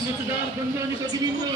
मतदार बंधूंनी प्रतिनिधी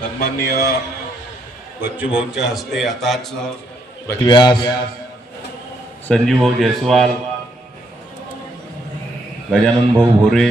सन्माननीय बच्चू भाऊंच्या हस्ते आताच प्रतिव्यास संजीव भाऊ जयस्वाल, गजानन भाऊ भोरे,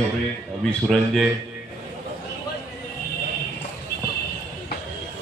अभि सुरंजे,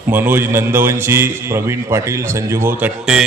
मनोज नंदवंशी, प्रवीण पाटील, संजीव भाऊ तट्टे,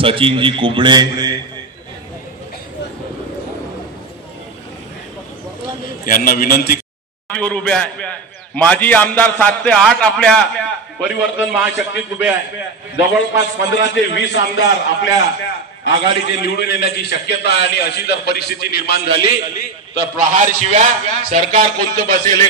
सचिनजी कुबळे, यांना विनंती उभे आहे। माजी आमदार 7 ते 8 आपल्या परिवर्तन महाशक्तीत उभे आहे। जवळपास 15 ते 20 आमदार आपल्या आघाडीचे निवडून येण्याची शक्यता आहे आणि अशी जर परिस्थिती निर्माण झाली तर प्रहार शिवाय सरकार कोणतं बसेल हे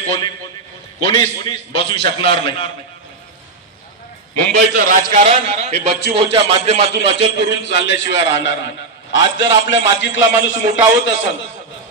कोणीच बसू शकणार नाही। मुंबईचं राजकारण हे बच्चू भाऊच्या माध्यमातून अचल करून चालल्याशिवाय राहणार नाही। आज जर आपल्या मातीतला माणूस मोठा होत असेल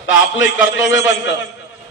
तर आपलं कर्तव्य बनतं।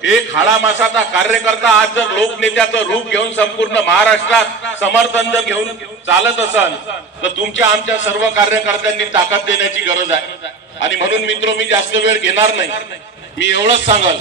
एक हाडामासाचा कार्यकर्ता आज जर लोकनेत्याचं रूप घेऊन संपूर्ण महाराष्ट्रात समर्थन जर घेऊन चालत असाल तर तुमच्या आमच्या सर्व कार्यकर्त्यांनी ताकद देण्याची गरज आहे। आणि म्हणून मित्र मी जास्त वेळ घेणार नाही, मी एवढंच सांगाल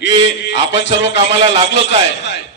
की आपण सर्व कामाला लागलोच आहे,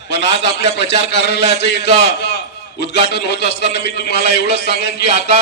पण आज आपल्या प्रचार कार्यालयाचं इथं उद्घाटन होत असताना मी तुम्हाला एवढंच सांगेन की आता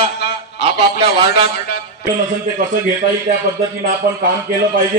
आपापल्या वार्डात नसेल ते कसं घेता येईल त्या पद्धतीने आपण काम केलं पाहिजे।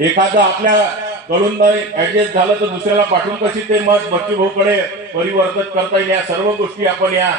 एखादा आपल्याकडून ऍडजस्ट झालं तर दुसऱ्याला पाठवून कशी ते मत बच्चू भाऊकडे परिवर्तित करता येईल या सर्व गोष्टी आपण या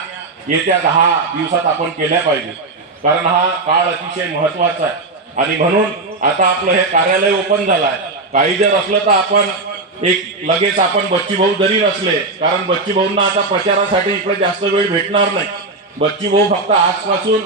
येत्या 10 दिवसात आपण केल्या पाहिजे, कारण हा काळ अतिशय महत्वाचा आहे। आणि म्हणून आता आपलं हे कार्यालय ओपन झालंय। काही जर असलं तर आपण लगेच आपण बच्चू भाऊ जरी नसले, कारण बच्चू भाऊंना आता प्रचारासाठी इकडे जास्त वेळ भेटणार नाही। बच्चू भाऊ फक्त आजपासून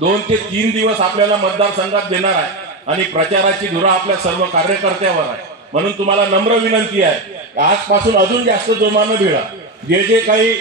2 ते 3 दिवस आपल्याला मतदारसंघात देणार आहे आणि प्रचाराची धुरा आपल्या सर्व कार्यकर्त्यावर आहे। म्हणून तुम्हाला नम्र विनंती आहे आजपासून अजून जास्त जोमानं भिडा। जे काही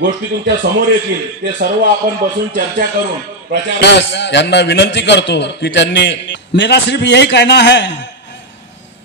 गोष्टी तुमच्या समोर येतील ते सर्व आपण बसून चर्चा करून प्रचार यांना विनंती करतो की त्यांनी मेरा सिर्फ यही कहना है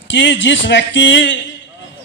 कि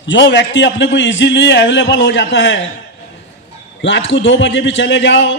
जो व्यक्ति अपने को इजीली अवेलेबल हो जाता है, रात को 2 बजे भी चले जाओ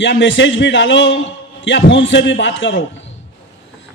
या मैसेज भी डालो या फोन से भी बात करो।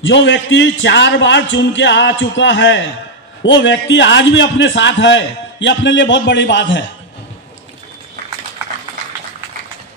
जो व्यक्ति 4 बार चुन के आ चुका है वो व्यक्ति आज भी अपने साथ है, ये अपने लिए बहुत बड़ी बात है।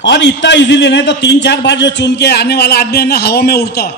और इतना इजीली नहीं तो 3-4 बार जो चुन के आने वाला आदमी है ना हवा में उड़ता,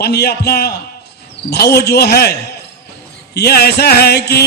पर ये अपना भाव जो है ये ऐसा है कि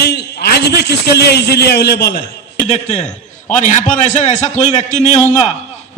आज भी किसके लिए इजीली अवेलेबल है देखते हैं। और यहाँ पर ऐसा कोई व्यक्ति नहीं होगा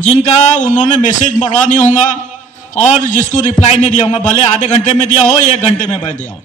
जिनका उन्होंने मैसेज बढ़ा नहीं होगा और जिसको रिप्लाई नहीं दिया होगा, भले आधे घंटे में दिया हो या 1 घंटे में दिया हो।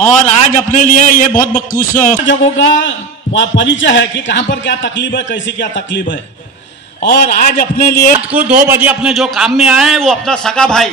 और आज अपने लिए ये बहुत कुछ जगहों का परिचय है कि कहाँ पर क्या तकलीफ है, कैसी क्या तकलीफ है। और आज अपने लिए को 2 बजे अपने जो काम में आए वो अपना सगा भाई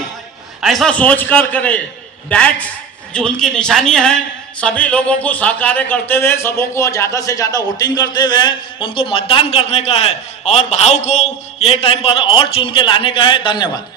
ऐसा सोच कर करे। बैट्स जो उनकी निशानी है सभी लोगों को सहकार्य करते हुए, सबों को ज़्यादा से ज़्यादा वोटिंग करते हुए उनको मतदान करने का है और भाव को ये टाइम पर और चुन के लाने का है। धन्यवाद।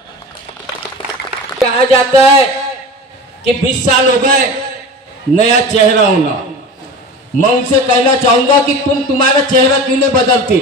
कहा जाता है कि 20 साल हो गए नया चेहरा होना। मैं उनसे कहना चाहूंगा कि तुम्हारा चेहरा क्यों नहीं बदलती।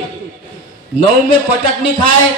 9 में पटक नहीं खाए,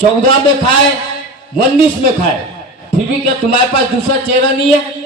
14 में खाए, 19 में खाए, फिर भी क्या तुम्हारे पास दूसरा चेहरा नहीं है?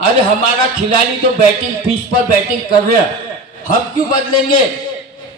अरे हमारा खिलाड़ी तो बैटिंग पिच पर बैटिंग कर रहे हैं, हम क्यों बदलेंगे?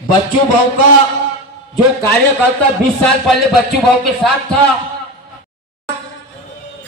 बच्चू भाऊ का जो कार्यकर्ता 20 साल पहले बच्चू भाऊ के साथ था,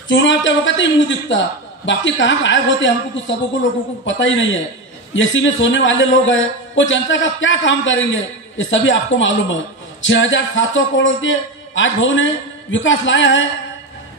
चुनाव के वक्त ही मुंह दिखता, बाकी कहाँ गायब होते हमको कुछ सबको लोगों को पता ही नहीं है। एसी में सोने वाले लोग हैं, वो जनता का क्या काम करेंगे ये सभी आपको मालूम है। 6700 करोड़ दिए आज भाऊ ने विकास लाया है,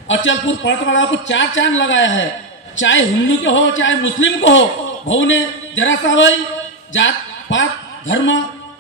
अचलपुर पड़तवाड़ा को 4 चांद लगाया है, चाहे हिंदू के हो चाहे मुस्लिम को हो। भाऊ ने जरा सा भाई जात पात धर्म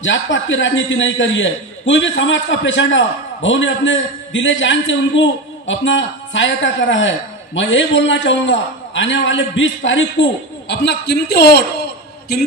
जात पात की राजनीति नहीं करी है। कोई भी समाज का पेशेंट हो, भाऊ ने अपने दिले जान से उनको अपना सहायता करा है। मैं ये बोलना चाहूंगा, आने वाले 20 तारीख को अपना कीमती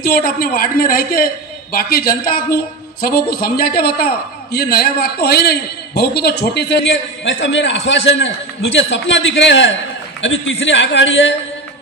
वोट अपने वार्ड में रह के बाकी जनता को सबों को समझा के बताओ। ये नया बात तो है ही नहीं। भाऊ को तो छोटे से ऐसा मेरा आश्वासन है। मुझे सपना दिख रहे हैं, अभी तीसरी आगाड़ी है,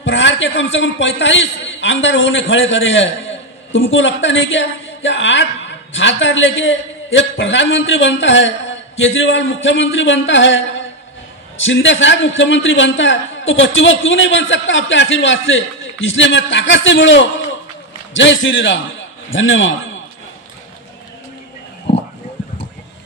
प्रहार के कम से कम 45 आमदार होने खड़े करे हैं। तुमको लगता नहीं क्या 8 खातर लेके एक प्रधानमंत्री बनता है, केजरीवाल मुख्यमंत्री बनता है, शिंदे साहब मुख्यमंत्री बनता है, तो बच्चों को क्यों नहीं बन सकता आपके आशीर्वाद से? इसलिए मैं ताकत से बोलो, जय श्री राम, धन्यवाद।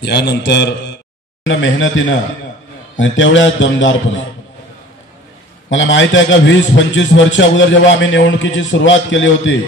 यानंतर मेहनतीनं आणि तेवढ्याच दमदारपणे मला माहित आहे का 20-25 वर्ष अगोदर जेव्हा आम्ही निवडणुकीची सुरुवात केली होती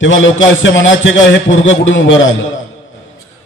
तेव्हा लोक असे म्हणायचे का हे पोरगं कुठून उभं राहिलं,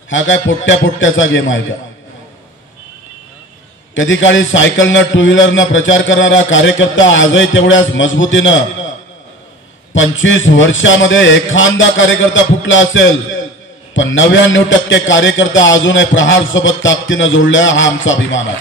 हा काय पोट्ट्याचा गेम आहे का? कधी काळी सायकलनं 2 व्हीलरनं प्रचार करणारा कार्यकर्ता आजही तेवढ्याच मजबूतीनं 25 वर्षामध्ये एखादा कार्यकर्ता फुटला असेल, पण 99% कार्यकर्ता अजूनही प्रहार सोबत ताकदीनं जोडला, हा आमचा अभिमान आहे,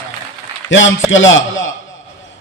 हे आमची कला।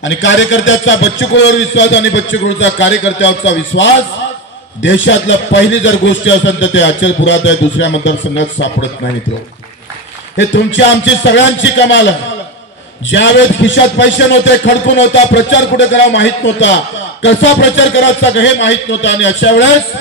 आणि कार्यकर्त्याचा बच्चू कडूवर विश्वास आणि बच्चू कडूचा कार्यकर्त्यावरचा विश्वास देशातलं पहिली जर गोष्ट असेल तर ते अचलपुरात आहे, दुसऱ्या मतदारसंघात सापडत नाही मित्र। हे तुमची आमची सगळ्यांची कमाल आहे। ज्यावेळेस खिशात पैसे नव्हते, खडकून होता, प्रचार कुठे करावा माहित नव्हता, कसा प्रचार करायचा हे माहित नव्हता, आणि अशा वेळेस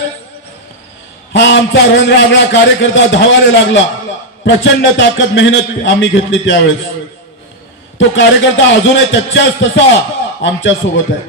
हा आमचा रणरागडा कार्यकर्ता धावायला लागला। प्रचंड ताकद मेहनत आम्ही घेतली त्यावेळेस। तो कार्यकर्ता अजूनही त्याच्याच तसा आमच्या सोबत आहे।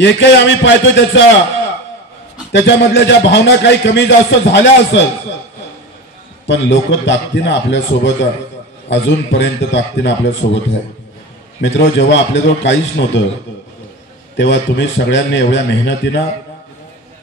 एकही आम्ही पाहतो त्याच्यामधल्या ज्या भावना काही कमी जास्त झाल्या असत, पण लोक ताकदीनं आपल्या सोबत अजूनपर्यंत ताकदीनं आपल्या सोबत आहे। मित्र, जेव्हा आपल्याजवळ काहीच नव्हतं तेव्हा तुम्ही सगळ्यांनी एवढ्या मेहनतीनं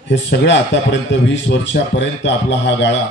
हे सगळं आतापर्यंत 20 वर्षापर्यंत आपला हा गाळा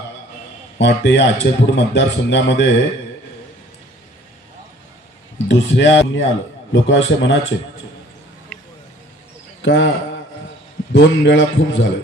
वाटते या अचलपूर मतदारसंघामध्ये दुसऱ्या आलं। लोक असे म्हणायचे का 2 वेळा खूप झाले,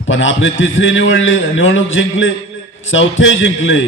पण आपली तिसरी निवडणूक जिंकली, चौथी जिंकली,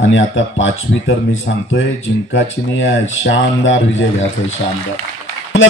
आणि आता 5वी तर मी सांगतोय जिंकाची नाही आहे, शानदार विजय घ्यायचा, शानदार।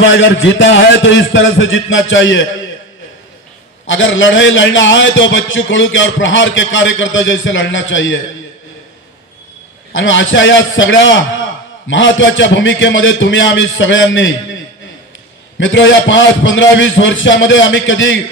अगर जीता है तो इस तरह से जीतना चाहिए, अगर लड़ाई लड़ना है तो बच्चू कडू के और प्रहार के कार्यकर्ता जैसे लड़ना चाहिए। आणि अशा या सगळ्या महत्वाच्या भूमिकेमध्ये तुम्ही आम्ही सगळ्यांनी मित्र या 5, 15, 20 वर्षामध्ये आम्ही कधी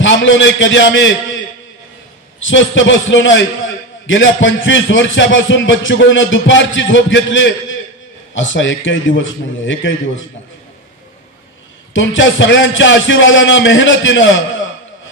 थांबलो नाही, कधी आम्ही स्वस्थ बसलो नाही। गेल्या 25 वर्षापासून बच्चू कडून दुपारची झोप घेतली असा एकही दिवस नाही, एकही दिवस नाही। तुमच्या सगळ्यांच्या आशीर्वादानं, मेहनतीनं,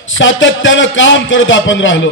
सातत्यानं काम करत आपण राहिलो,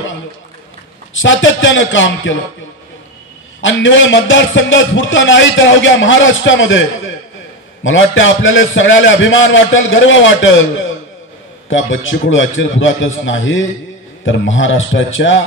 सातत्यानं काम केलं, आणि निवड मतदारसंघात पुरता नाही तर अवघ्या महाराष्ट्रामध्ये मला वाटतं आपल्याला सगळ्याला अभिमान वाटेल, गर्व वाटेल का बच्चू कडू अचलपुरातच नाही तर महाराष्ट्राच्या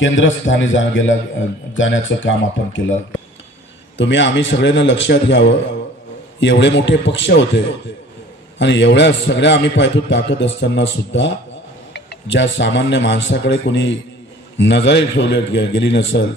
केंद्रस्थानी जाण्याचं काम आपण केलं। तुम्ही आम्ही सगळ्यांना लक्षात घ्यावं, एवढे मोठे पक्ष होते आणि एवढ्या सगळ्या आम्ही पाहतो ताकद असताना सुद्धा ज्या सामान्य माणसाकडे कोणी नजर ठेवली गेली नसेल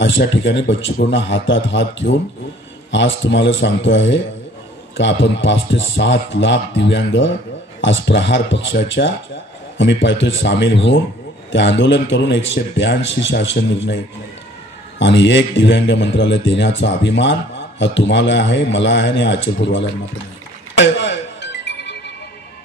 अशा ठिकाणी बच्चू कडूंना हातात हात घेऊन आज तुम्हाला सांगतो आहे का आपण 5 ते 7 लाख दिव्यांग आज प्रहार पक्षाच्या आम्ही पाहतोय सामील होऊन ते आंदोलन करून 182 शासन निर्णय आणि 1 दिव्यांग मंत्रालय देण्याचा अभिमान हा तुम्हाला आहे, मला आहे आणि अचलपूरवाल्यांना पण आहे।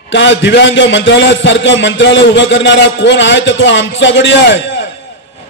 का दिव्यांग मंत्रालयासारखं मंत्रालय उभं करणारा कोण आहे तर तो आमचा गडी आहे,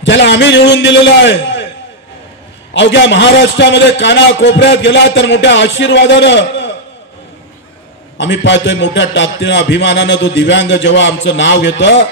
ज्याला आम्ही निवडून दिलेला आहे। अवघ्या महाराष्ट्रामध्ये काना कोपऱ्यात गेला तर मोठ्या आशीर्वादानं आम्ही पाहतोय, मोठ्या ताकदीनं, अभिमानानं तो दिव्यांग जेव्हा आमचं नाव घेतं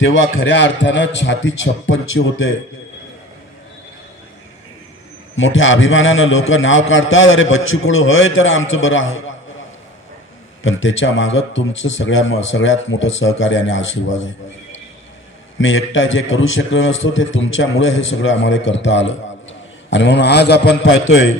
तेव्हा खऱ्या अर्थानं छाती 56ची होते। मोठ्या अभिमानानं लोक नाव काढतात, अरे बच्चू कडू होय तर आमचं बरं आहे, पण त्याच्या मागे तुमचं सगळ्यात मोठं सहकार्य आणि आशीर्वाद आहे। मी एकटा जे करू शकलो नसतो ते तुमच्यामुळे हे सगळं आम्हाला करता आलं. आणि म्हणून आज आपण पाहतोय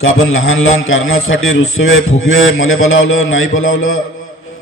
का आपण लहान लहान कारणासाठी रुसवे फुगवे, मला बोलावलं नाही बोलावलं,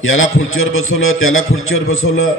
याला खुर्चीवर बसवलं त्याला खुर्चीवर बसवलं,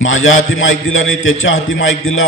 माझ्या हाती माईक दिला नाही त्याच्या हाती माईक दिला,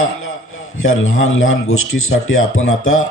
ह्या लहान लहान गोष्टीसाठी आपण आता,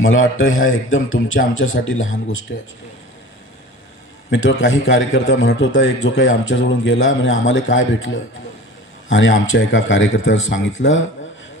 मला वाटतं ह्या एकदम तुमच्या आमच्यासाठी लहान गोष्टी आहेत. मित्र, काही कार्यकर्ता म्हणत होता एक जो काही आमच्याजवळून गेला म्हणजे आम्हाला काय भेटलं, आणि आमच्या एका कार्यकर्त्याने सांगितलं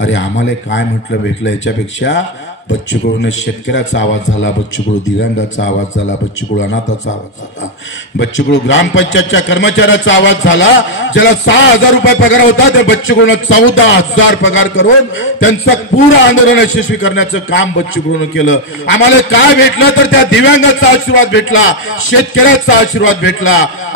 अरे आम्हाला काय म्हटलं भेटलं याच्यापेक्षा बच्चू कडूने शेतकऱ्याचा आवाज झाला, बच्चू कडू दिव्यांगाचा आवाज झाला, बच्चू कडू अनाथाचा आवाज झाला, बच्चू कडू ग्रामपंचायतच्या कर्मचाऱ्याचा आवाज झाला, ज्याला 6,000 रुपये पगार होता त्या बच्चू कडून 14,000 पगार करून त्यांचं पूर्ण आंदोलन यशस्वी करण्याचं काम बच्चू कडून केलं. आम्हाला काय भेटलं तर त्या दिव्यांगाचा आशीर्वाद भेटला, शेतकऱ्याचा आशीर्वाद भेटला.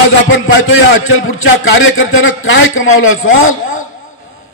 आज आपण पाहतो या अचलपूरच्या कार्यकर्त्यानं काय कमावलं असाल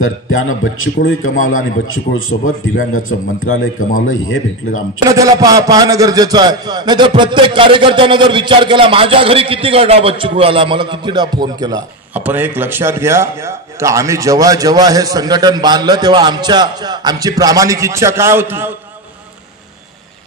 तर त्यानं बच्चू कडूही कमावलं आणि बच्चू कडू सोबत दिव्यांगाचं मंत्रालय कमावलं, हे भेटलं आमच्या. त्याला पाहणं गरजेचं आहे. नाहीतर प्रत्येक कार्यकर्त्यानं जर विचार केला माझ्या घरी किती वेळा बच्चू कडू आला, मला कितीदा फोन केला. आपण एक लक्षात घ्या का आम्ही जेव्हा जेव्हा हे संघटन बांधलं तेव्हा आमची प्रामाणिक इच्छा काय होती.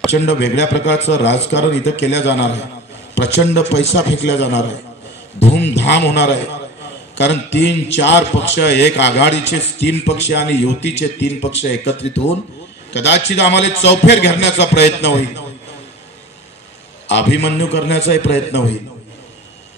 प्रचंड वेगळ्या प्रकारचं राजकारण इथं केलं जाणार आहे, प्रचंड पैसा फेकला जाणार आहे, धूमधाम होणार आहे. कारण 3-4 पक्ष, एक आघाडीचे 3 पक्ष आणि युतीचे 3 पक्ष एकत्रित होऊन कदाचित आम्हाला चौफेर घेण्याचा प्रयत्न होईल, अभिमन्यू करण्याचाही प्रयत्न होईल.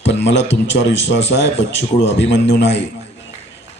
पण मला तुमच्यावर विश्वास आहे बच्चू कडू अभिमन्यू नाही,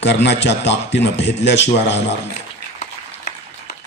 कर्णाच्या ताकदीनं भेदल्याशिवाय राहणार नाही.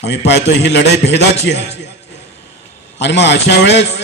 आम्ही पाहतोय ही लढाई भेदाची आहे. आणि मग अशा वेळेस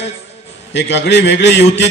एक आगळी वेगळी युती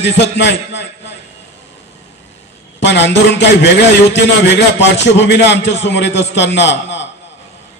दिसत नाही, पण अंदरून काही वेगळ्या युतीनं वेगळ्या पार्श्वभूमीनं आमच्या समोर येत असताना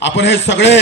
आपण हे सगळे